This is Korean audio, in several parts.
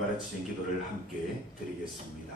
가르치신 기도를 함께 드리겠습니다.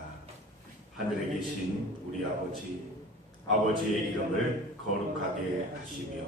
하늘에 계신 우리 아버지, 아버지의 이름을 거룩하게 하시며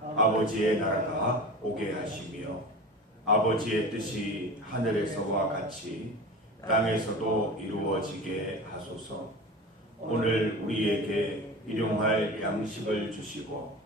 아버지의 나라가 오게 하시며 아버지의 뜻이 하늘에서와 같이 땅에서도 이루어지게 하소서. 오늘 우리에게 일용할 양식을 주시고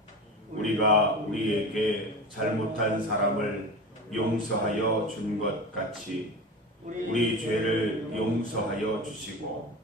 우리가 우리에게 잘못한 사람을 용서하여 준 것 같이 우리 죄를 용서하여 주시고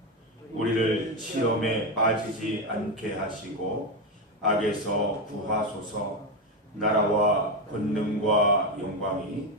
우리를 시험에 빠지지 않게 하시고 악에서 구하소서. 나라와 권능과 영광이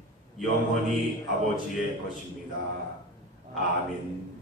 영원히 아버지의 것입니다. 아멘.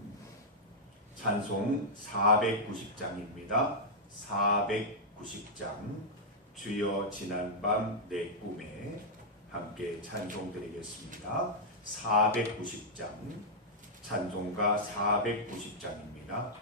찬송 490장입니다. 490장 주여 지난밤 내 꿈에 함께 찬송드리겠습니다. 490장 찬송가 490장입니다.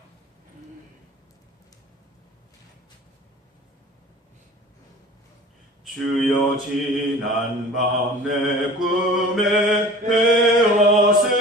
주여 지난밤 내 꿈에 배웠으니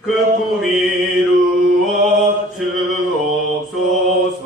그 꿈 이루어 주옵소서.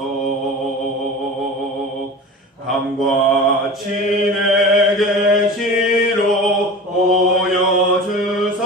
밤과 아침 내게 시로 보여주사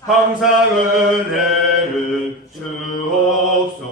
항상 은혜를 주옵소서.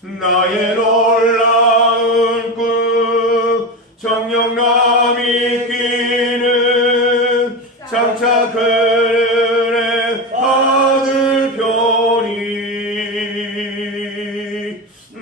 나의 놀라운 꿈 정령남 있기는 장차 그의 아들 편이.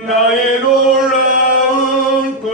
나의 놀라운 꿈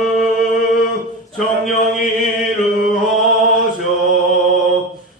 정령 이루어져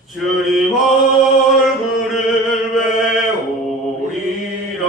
주님 얼굴을 배우리라.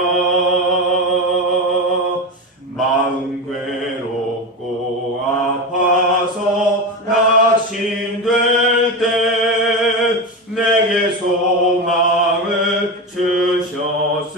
마음 괴롭고 아파서 낙심될 때 내게 소망을 주셨으며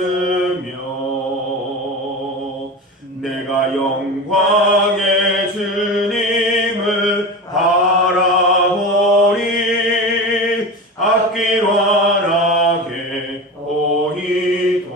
내가 영광의 주님을 바라보니 앞길 환하게 보이도다.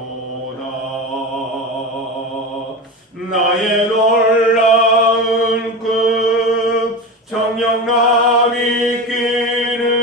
나의 놀라운 꿈 정령남 있기는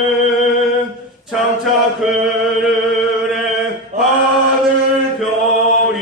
장차 그의 아들 편이.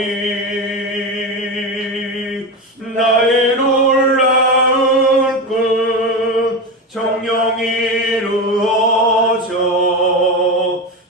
나의 놀라운 꿈 정령 이루어져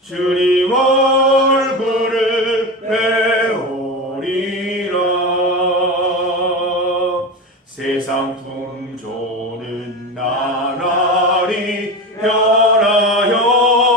주님 얼굴을 배우리라. 세상 풍조는 나날이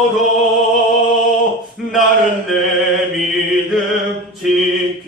변하여도 나는 내 믿음 지키리니.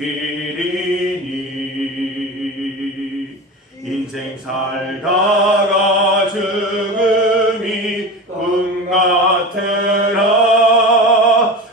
인생 살다가 죽음이 꿈 같으나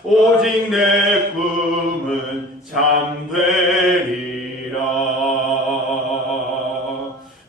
오직 내 꿈은 참되리라.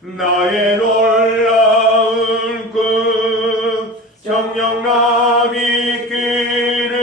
나의 놀라운 꿈 정령남 있기는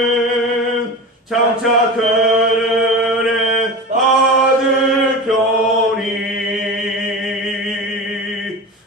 장차 그의 아들 편이.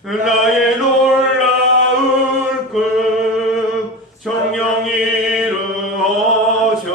나의 놀라운 꿈 정령 이루어져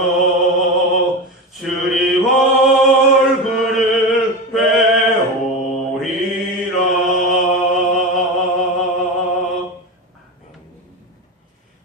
주님 얼굴을 배우리라.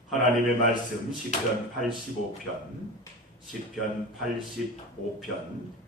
하나님의 말씀 시편 85편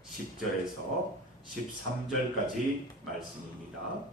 10절에서 13절까지 말씀입니다.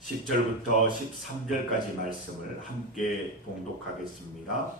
10절부터 13절까지 말씀을 함께 봉독하겠습니다.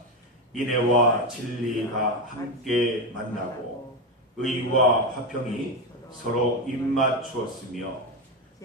인애와 진리가 함께 만나고 의와 화평이 서로 입맞추었으며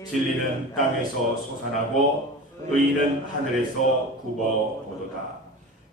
진리는 땅에서 솟아나고 의는 하늘에서 굽어오도다.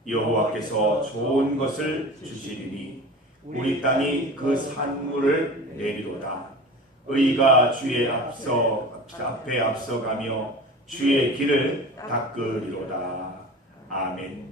여호와께서 좋은 것을 주시리니 우리 땅이 그 산물을 내리로다. 의가 주의 앞에 앞서가며 주의 길을 닦으리로다. 아멘.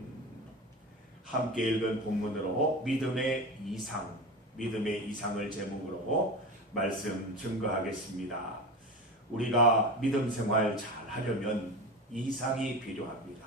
함께 읽은 본문으로 믿음의 이상을 제목으로 말씀 증거하겠습니다. 우리가 믿음 생활 잘 하려면 이상이 필요합니다.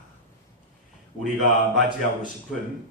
우리가 맞이하고 싶은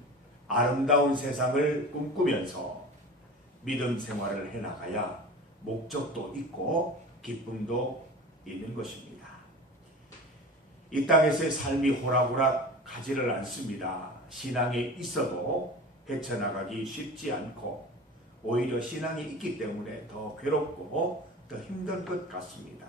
아름다운 세상을 꿈꾸면서 믿음 생활을 해나가야 목적도 있고 기쁨도 있는 것입니다. 이 땅에서의 삶이 호락호락 가지를 않습니다. 신앙에 있어도 헤쳐나가기 쉽지 않고 오히려 신앙이 있기 때문에 더 괴롭고 더 힘든 것 같습니다.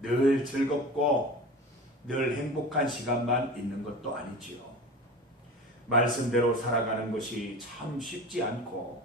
늘 즐겁고 늘 행복한 시간만 있는 것도 아니지요. 말씀대로 살아가는 것이 참 쉽지 않고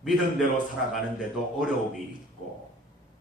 믿음대로 살아가는데도 어려움이 있고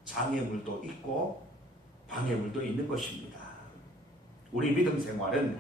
장애물도 있고 방해물도 있는 것입니다. 우리 믿음 생활은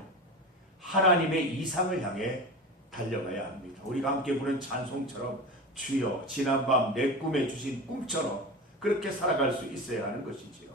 하나님의 이상을 향해 달려가야 합니다. 우리가 함께 부른 찬송처럼 주여 지난밤 내 꿈에 주신 꿈처럼 그렇게 살아갈 수 있어야 하는 것이지요.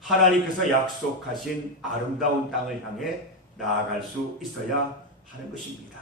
하나님께서 약속하신 아름다운 땅을 향해 나아갈 수 있어야 하는 것입니다.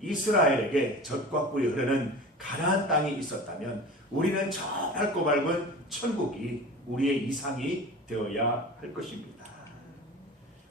이스라엘에게 젖과 꿀이 흐르는 가나안 땅이 있었다면 우리는 저 밝고 밝은 천국이 우리의 이상이 되어야 할 것입니다.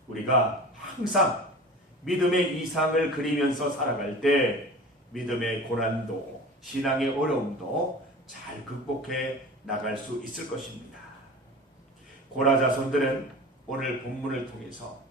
우리가 항상 믿음의 이상을 그리면서 살아갈 때 믿음의 고난도 신앙의 어려움도 잘 극복해 나갈 수 있을 것입니다. 고라 자손들은 오늘 본문을 통해서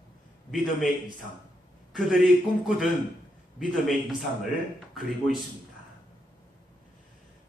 믿음의 이상, 그들이 꿈꾸던 믿음의 이상을 그리고 있습니다.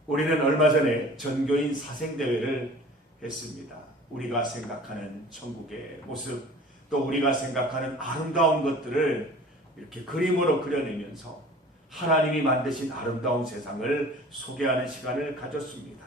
우리는 얼마 전에 전교인 사생대회를 했습니다. 우리가 생각하는 천국의 모습, 또 우리가 생각하는 아름다운 것들을 이렇게 그림으로 그려내면서 하나님이 만드신 아름다운 세상을 소개하는 시간을 가졌습니다.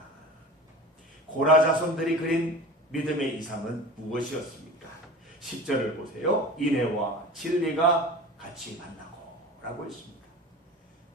고라 자손들이 그린 믿음의 이상은 무엇이었습니까? 10절을 보세요. 인애와 진리가 같이 만나고 라고 했습니다.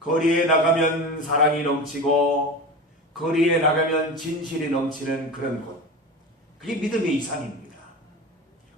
거리에 나가면 사랑이 넘치고 거리에 나가면 진실이 넘치는 그런 곳, 그게 믿음의 이상입니다.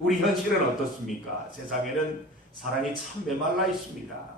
우리 현실은 어떻습니까? 세상에는 사랑이 참 메말라 있습니다.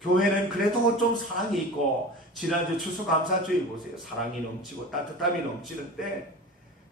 교회는 그래도 좀 사랑이 있고, 지난주 추수감사주일 보세요. 사랑이 넘치고 따뜻함이 넘치는데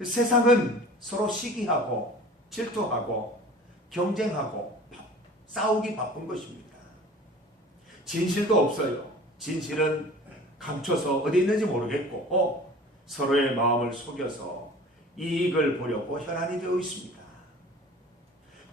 세상은 서로 시기하고 질투하고 경쟁하고 싸우기 바쁜 것입니다. 진실도 없어요. 진실은 감춰서 어디 있는지 모르겠고 서로의 마음을 속여서 이익을 보려고 혈안이 되어 있습니다.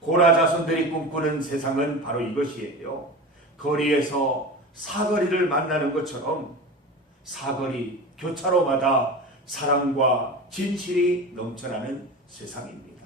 고라 자손들이 꿈꾸는 세상은 바로 이것이에요. 거리에서 사거리를 만나는 것처럼 사거리 교차로마다 사랑과 진실이 넘쳐나는 세상입니다.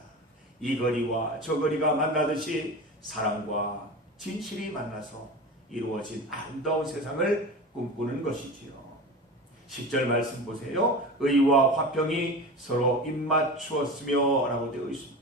이 거리와 저 거리가 만나듯이 사랑과 진실이 만나서 이루어진 아름다운 세상을 꿈꾸는 것이지요. 10절 말씀 보세요. 의와 화평이 서로 입맞추었으며 라고 되어 있습니다.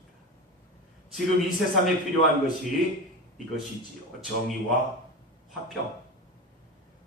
지금 이 세상에 필요한 것이 이것이지요. 정의와 화평.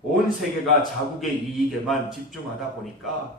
온 세계가 자국의 이익에만 집중하다 보니까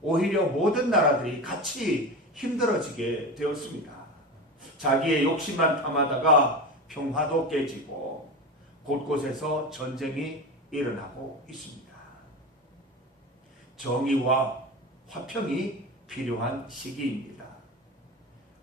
오히려 모든 나라들이 같이 힘들어지게 되었습니다. 자기의 욕심만 탐하다가 평화도 깨지고 곳곳에서 전쟁이 일어나고 있습니다. 정의와 화평이 필요한 시기입니다.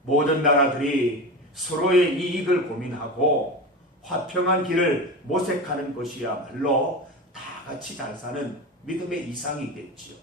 모든 나라들이 서로의 이익을 고민하고 화평한 길을 모색하는 것이야말로 다 같이 잘 사는 믿음의 이상이겠지요.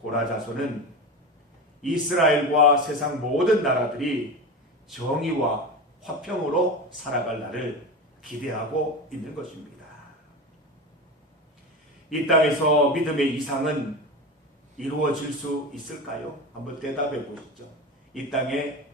고라 자손은 이스라엘과 세상 모든 나라들이 정의와 화평으로 살아갈 날을 기대하고 있는 것입니다. 이 땅에서 믿음의 이상은 이루어질 수 있을까요? 한번 대답해 보시죠. 이 땅에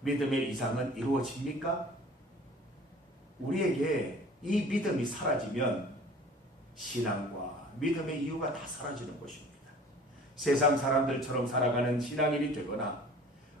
믿음의 이상은 이루어집니까? 우리에게 이 믿음이 사라지면 신앙과 믿음의 이유가 다 사라지는 것입니다. 세상 사람들처럼 살아가는 신앙인이 되거나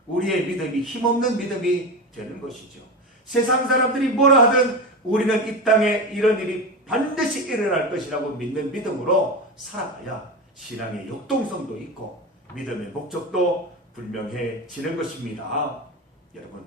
우리의 믿음이 힘없는 믿음이 되는 것이죠. 세상 사람들이 뭐라 하든 우리는 이 땅에 이런 일이 반드시 일어날 것이라고 믿는 믿음으로 살아가야 신앙의 역동성도 있고 믿음의 목적도 분명해지는 것입니다. 여러분,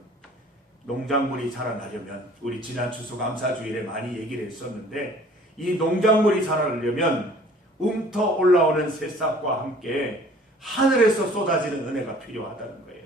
농작물이 자라나려면, 우리 지난 추수감사주일에 많이 얘기를 했었는데, 이 농작물이 자라나려면 움터 올라오는 새싹과 함께 하늘에서 쏟아지는 은혜가 필요하다는 거예요.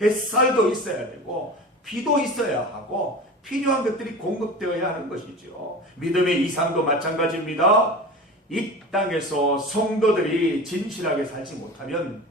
햇살도 있어야 되고 비도 있어야 하고 필요한 것들이 공급되어야 하는 것이죠. 믿음의 이상도 마찬가지입니다. 이 땅에서 성도들이 진실하게 살지 못하면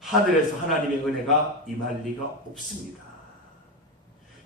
하늘에서 하나님의 은혜가 임할 리가 없습니다.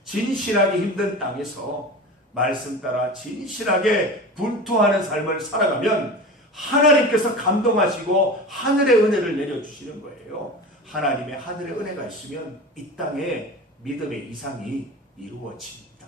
진실하기 힘든 땅에서 말씀 따라 진실하게 분투하는 삶을 살아가면 하나님께서 감동하시고 하늘의 은혜를 내려주시는 거예요. 하나님의 하늘의 은혜가 있으면 이 땅에 믿음의 이상이 이루어집니다.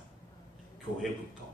교회부터,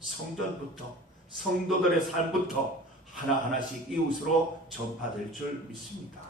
성전부터, 성도들의 삶부터 하나하나씩 이웃으로 전파될 줄 믿습니다.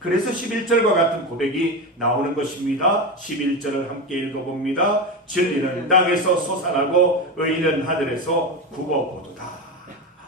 그래서 11절과 같은 고백이 나오는 것입니다. 11절을 함께 읽어봅니다. 진리는 땅에서 솟아나고 의는 하늘에서 굽어보도다.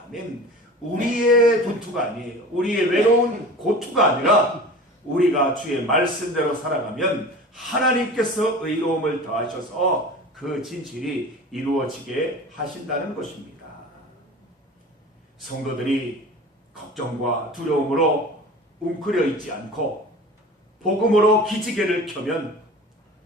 아멘. 우리의 분투가 아니에요. 우리의 외로운 고투가 아니라 우리가 주의 말씀대로 살아가면 하나님께서 의로움을 더하셔서 그 진실이 이루어지게 하신다는 것입니다. 성도들이 걱정과 두려움으로 웅크려 있지 않고 복음으로 기지개를 켜면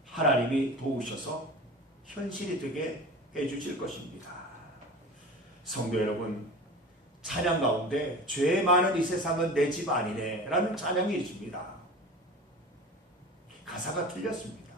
하나님이 도우셔서 현실이 되게 해주실 것입니다. 성도 여러분, 찬양 가운데 죄 많은 이 세상은 내 집 아니네 라는 찬양이 있습니다. 가사가 틀렸습니다.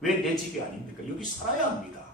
왜 내 집이 아닙니까? 여기 살아야 합니다.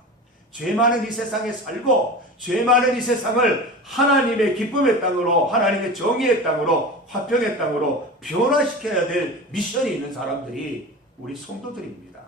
죄 많은 이 세상에 살고 죄 많은 이 세상을 하나님의 기쁨의 땅으로, 하나님의 정의의 땅으로, 화평의 땅으로 변화시켜야 될 미션이 있는 사람들이 우리 성도들입니다.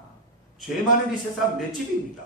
죄 많은 이 세상 내 집입니다.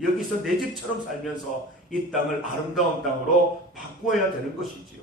여기서 내 집처럼 살면서 이 땅을 아름다운 땅으로 바꾸어야 되는 것이지요.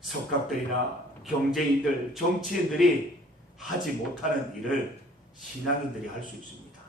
석학들이나 경제인들, 정치인들이 하지 못하는 일을 신앙인들이 할 수 있습니다.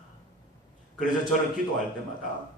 그래서 저는 기도할 때마다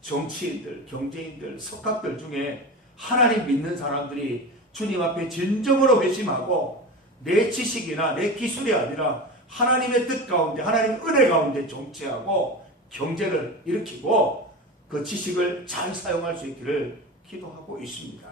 정치인들, 경제인들, 석학들 중에 하나님 믿는 사람들이 주님 앞에 진정으로 회심하고 내 지식이나 내 기술이 아니라 하나님의 뜻 가운데, 하나님의 은혜 가운데 정치하고 경제를 일으키고 그 지식을 잘 사용할 수 있기를 기도하고 있습니다.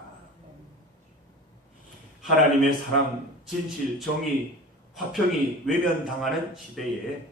하나님의 사랑, 진실, 정의, 화평이 외면당하는 시대에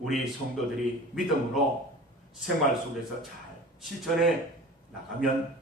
우리 성도들이 믿음으로 생활 속에서 잘 실천해 나가면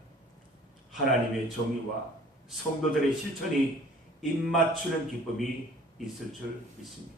하나님의 정의와 성도들의 실천이 입맞추는 기쁨이 있을 줄 믿습니다.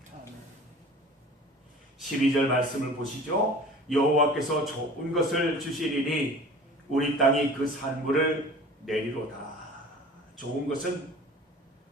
12절 말씀을 보시죠. 여호와께서 좋은 것을 주시리니 우리 땅이 그 산물을 내리로다. 좋은 것은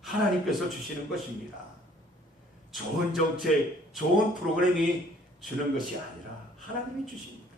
하나님께서 주시는 것입니다. 좋은 정책, 좋은 프로그램이 주는 것이 아니라 하나님이 주십니다.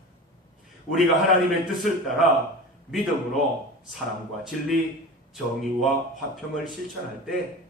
우리가 하나님의 뜻을 따라 믿음으로 사랑과 진리, 정의와 화평을 실천할 때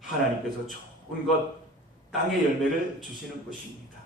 하나님께서 좋은 것, 땅의 열매를 주시는 것입니다.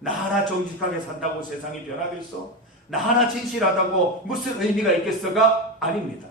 나 하나 정직하게 산다고 세상이 변하겠어? 나 하나 진실하다고 무슨 의미가 있겠어가? 아닙니다.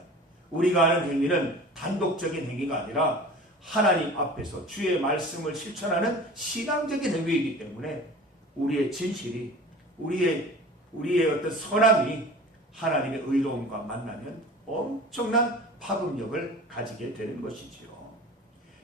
우리가 하는 행위는 단독적인 행위가 아니라 하나님 앞에서 주의 말씀을 실천하는 신앙적인 행위이기 때문에 우리의 진실이, 우리의 어떤 선함이 하나님의 의로움과 만나면 엄청난 파급력을 가지게 되는 것이지요.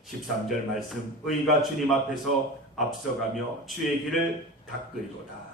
13절 말씀, 의가 주님 앞에서 앞서가며 주의 길을 닦으리로다.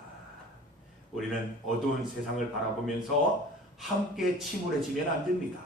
우리는 어두운 세상을 바라보면서 함께 침울해지면 안 됩니다.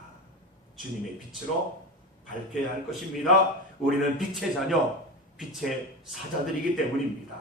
주님의 빛으로 밝혀야 할 것입니다. 우리는 빛의 자녀, 빛의 사자들이기 때문입니다.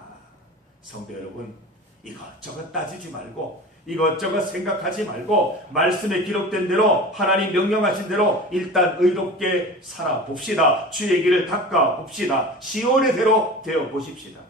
성도 여러분, 이것저것 따지지 말고 이것저것 생각하지 말고 말씀에 기록된 대로 하나님 명령하신 대로 일단 의롭게 살아봅시다. 주의 길을 닦아봅시다. 시온의 대로 되어보십시다.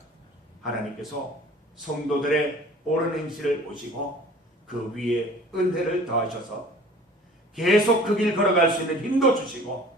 하나님께서 성도들의 옳은 행실을 보시고 그 위에 은혜를 더하셔서 계속 그 길 걸어갈 수 있는 힘도 주시고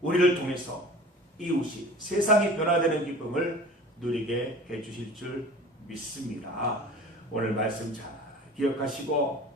우리를 통해서 이웃이, 세상이 변화되는 기쁨을 누리게 해주실 줄 믿습니다. 오늘 말씀 잘 기억하시고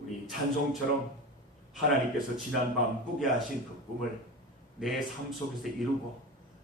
우리 찬송처럼 하나님께서 지난밤 꾸게 하신 그 꿈을 내 삶 속에서 이루고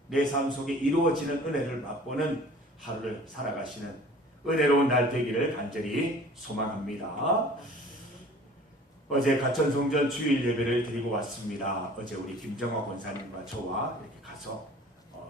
내 삶 속에 이루어지는 은혜를 맛보는 하루를 살아가시는 은혜로운 날 되기를 간절히 소망합니다. 어제 가천성전 주일 예배를 드리고 왔습니다. 어제 우리 김정화 권사님과 저와 이렇게 가서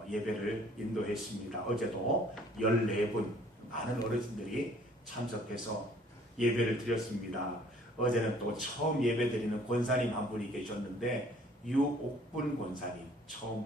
예배를 인도했습니다. 어제도 14분 많은 어르신들이 참석해서 예배를 드렸습니다. 어제는 또 처음 예배 드리는 권사님 한 분이 계셨는데 유옥분 권사님 처음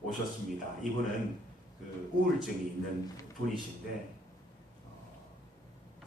오셨습니다. 이분은 그 우울증이 있는 분이신데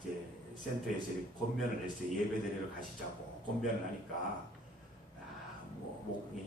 이제 센터에서 권면을 했어요. 예배 드리러 가시자고 권면을 하니까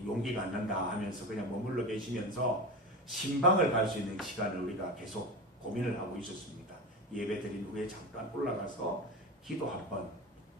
용기가 안 난다 하면서 그냥 머물러 계시면서 신방을 갈 수 있는 시간을 우리가 계속 고민을 하고 있었습니다. 예배 드린 후에 잠깐 올라가서 기도 한번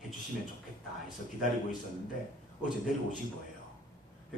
해주시면 좋겠다 해서 기다리고 있었는데 어제 내려오신 거예요.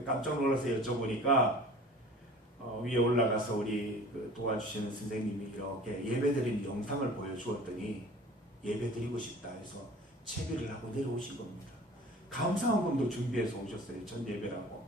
깜짝 놀라서 여쭤보니까 위에 올라가서 우리 도와주시는 선생님이 이렇게 예배 드린 영상을 보여주었더니 예배 드리고 싶다 해서 채비를 하고 내려오신 겁니다. 감사한 분도 준비해서 오셨어요. 전 예배라고.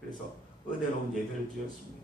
그래서 은혜로운 예배를 드렸습니다.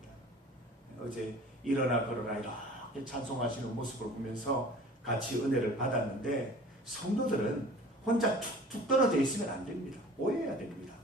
어제 일어나 걸어라 이렇게 찬송하시는 모습을 보면서 같이 은혜를 받았는데 성도들은 혼자 툭툭 떨어져 있으면 안 됩니다. 모여야 됩니다.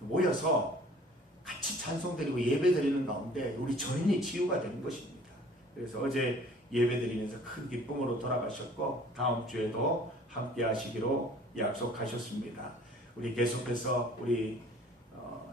모여서 같이 찬송 드리고 예배 드리는 가운데 우리 전인이 치유가 되는 것입니다. 그래서 어제 예배 드리면서 큰 기쁨으로 돌아가셨고 다음 주에도 함께 하시기로 약속하셨습니다. 우리 계속해서 우리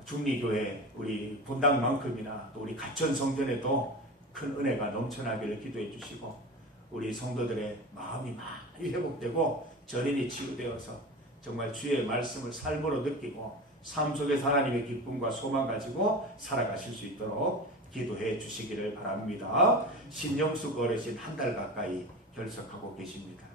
중리교회 우리 본당만큼이나 또 우리 가천성전에도 큰 은혜가 넘쳐나기를 기도해 주시고 우리 성도들의 마음이 많이 회복되고 전인이 치유되어서 정말 주의 말씀을 삶으로 느끼고 삶 속에서 하나님의 기쁨과 소망 가지고 살아가실 수 있도록 기도해 주시기를 바랍니다. 신영숙 어르신 한 달 가까이 결석하고 계십니다.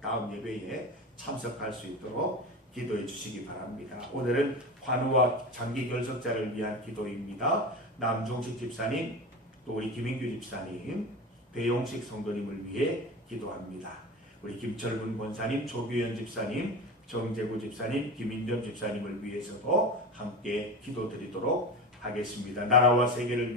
다음 예배에 참석할 수 있도록 기도해 주시기 바랍니다. 오늘은 환우와 장기 결석자를 위한 기도입니다. 남종식 집사님, 또 우리 김인규 집사님, 배용식 성도님을 위해 기도합니다. 우리 김철문 권사님, 조규현 집사님, 정재구 집사님, 김인점 집사님을 위해서도 함께 기도드리도록 하겠습니다. 나라와 세계를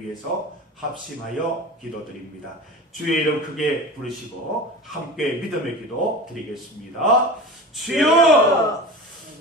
위해서 합심하여 기도드립니다. 주의 이름 크게 부르시고 함께 믿음의 기도 드리겠습니다. 주여!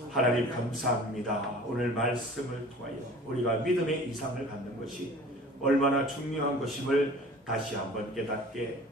하나님 감사합니다. 오늘 말씀을 통하여 우리가 믿음의 이상을 갖는 것이 얼마나 중요한 것임을 다시 한번 깨닫게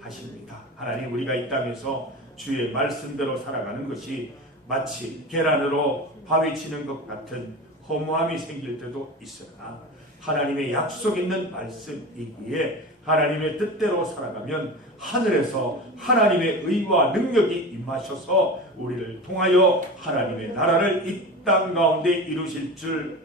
하십니다. 하나님 우리가 이 땅에서 주의 말씀대로 살아가는 것이 마치 계란으로 바위 치는 것 같은 허무함이 생길 때도 있으나 하나님의 약속 있는 말씀이기에 하나님의 뜻대로 살아가면 하늘에서 하나님의 의와 능력이 임하셔서 우리를 통하여 하나님의 나라를 이 땅 가운데 이루실 줄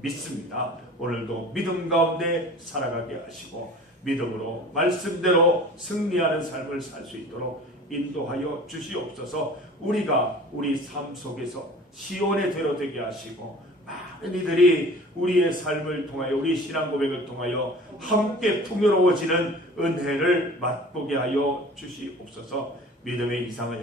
믿습니다. 오늘도 믿음 가운데 살아가게 하시고 믿음으로 말씀대로 승리하는 삶을 살 수 있도록 인도하여 주시옵소서. 우리가 우리 삶 속에서 시온의 대로 되게 하시고 많은 이들이 우리의 삶을 통하여 우리 신앙 고백을 통하여 함께 풍요로워지는 은혜를 맛보게 하여 주시옵소서. 믿음의 이상을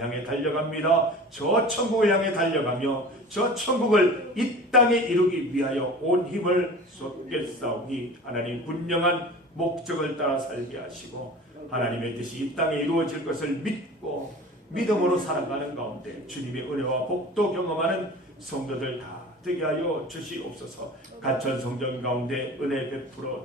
향해 달려갑니다. 저 천국을 향해 달려가며 저 천국을 이 땅에 이루기 위하여 온 힘을 쏟겠사오니 하나님 분명한 목적을 따라 살게 하시고 하나님의 뜻이 이 땅에 이루어질 것을 믿고 믿음으로 살아가는 가운데 주님의 은혜와 복도 경험하는 성도들 다 되게 하여 주시옵소서. 가천성전 가운데 은혜 베풀어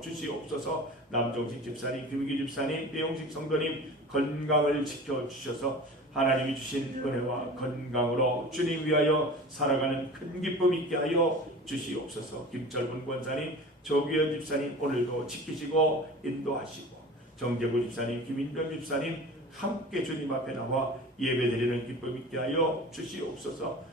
주시옵소서. 남종식 집사님, 김규 집사님, 배용식 성도님 건강을 지켜주셔서 하나님이 주신 은혜와 건강으로 주님 위하여 살아가는 큰 기쁨 있게 하여 주시옵소서. 김철분 권사님, 조규현 집사님 오늘도 지키시고 인도하시고 정재구 집사님, 김인병 집사님 함께 주님 앞에 나와 예배드리는 기쁨 있게 하여 주시옵소서.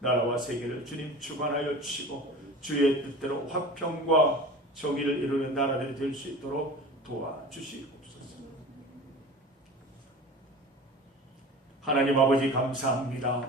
나라와 세계를 주님 주관하여 주시고 주의 뜻대로 화평과 정의를 이루는 나라들이 될 수 있도록 도와주시옵소서. 하나님 아버지 감사합니다.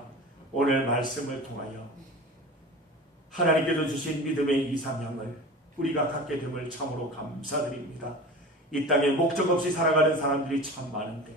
오늘 말씀을 통하여 하나님께서 주신 믿음의 이상향을 우리가 갖게 됨을 참으로 감사드립니다. 이 땅에 목적 없이 살아가는 사람들이 참 많은데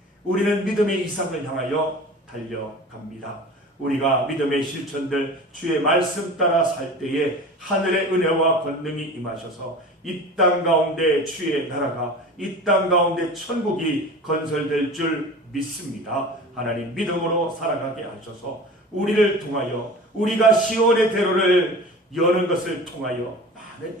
우리는 믿음의 이상을 향하여 달려갑니다. 우리가 믿음의 실천들 주의 말씀 따라 살 때에 하늘의 은혜와 권능이 임하셔서 이 땅 가운데 주의 나라가, 이 땅 가운데 천국이 건설될 줄 믿습니다. 하나님 믿음으로 살아가게 하셔서 우리를 통하여, 우리가 시온의 대로를 여는 것을 통하여 많은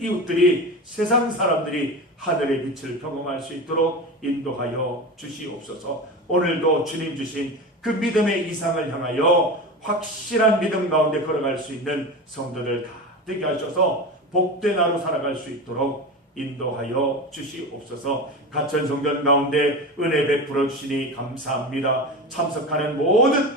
이웃들이, 세상 사람들이 하늘의 빛을 경험할 수 있도록 인도하여 주시옵소서. 오늘도 주님 주신 그 믿음의 이상을 향하여 확실한 믿음 가운데 걸어갈 수 있는 성도들 다 되게 하셔서 복된 하루 살아갈 수 있도록 인도하여 주시옵소서. 가천 성전 가운데 은혜 베풀어 주시니 감사합니다. 참석하는 모든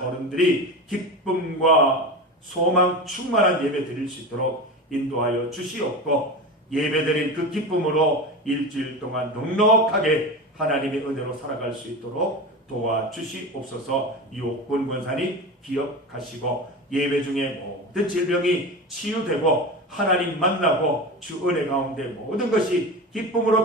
어른들이 기쁨과 소망 충만한 예배 드릴 수 있도록 인도하여 주시옵고, 예배 드린 그 기쁨으로 일주일 동안 넉넉하게 하나님의 은혜로 살아갈 수 있도록 도와주시옵소서. 유혹군 권사님 기억하시고, 예배 중에 모든 질병이 치유되고 하나님 만나고 주 은혜 가운데 모든 것이 기쁨으로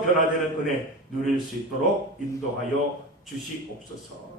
변화되는 은혜 누릴 수 있도록 인도하여 주시옵소서.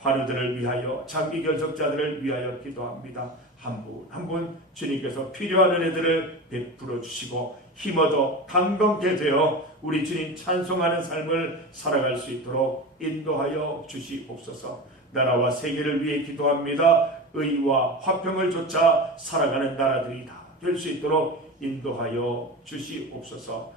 환우들을 위하여, 장기 결석자들을 위하여 기도합니다. 한 분 한 분 주님께서 필요한 은혜들을 베풀어 주시고 힘어도 강건케 되어 우리 주님 찬송하는 삶을 살아갈 수 있도록 인도하여 주시옵소서. 나라와 세계를 위해 기도합니다. 의와 화평을 좇아 살아가는 나라들이 다 될 수 있도록 인도하여 주시옵소서.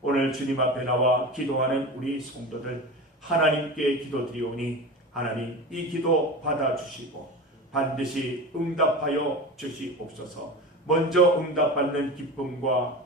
오늘 주님 앞에 나와 기도하는 우리 성도들 하나님께 기도드리오니 하나님 이 기도 받아주시고 반드시 응답하여 주시옵소서. 먼저 응답받는 기쁨과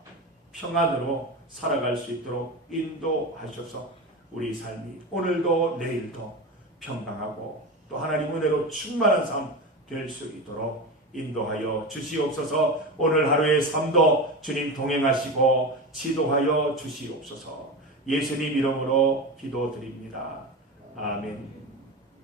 평안으로 살아갈 수 있도록 인도하셔서 우리 삶이 오늘도 내일도 평강하고 또 하나님 은혜로 충만한 삶 될 수 있도록 인도하여 주시옵소서. 오늘 하루의 삶도 주님 동행하시고 지도하여 주시옵소서. 예수님 이름으로 기도드립니다. 아멘.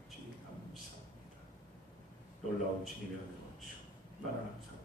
주님 감사합니다. 놀라운 주님의 은혜로 충만한 삶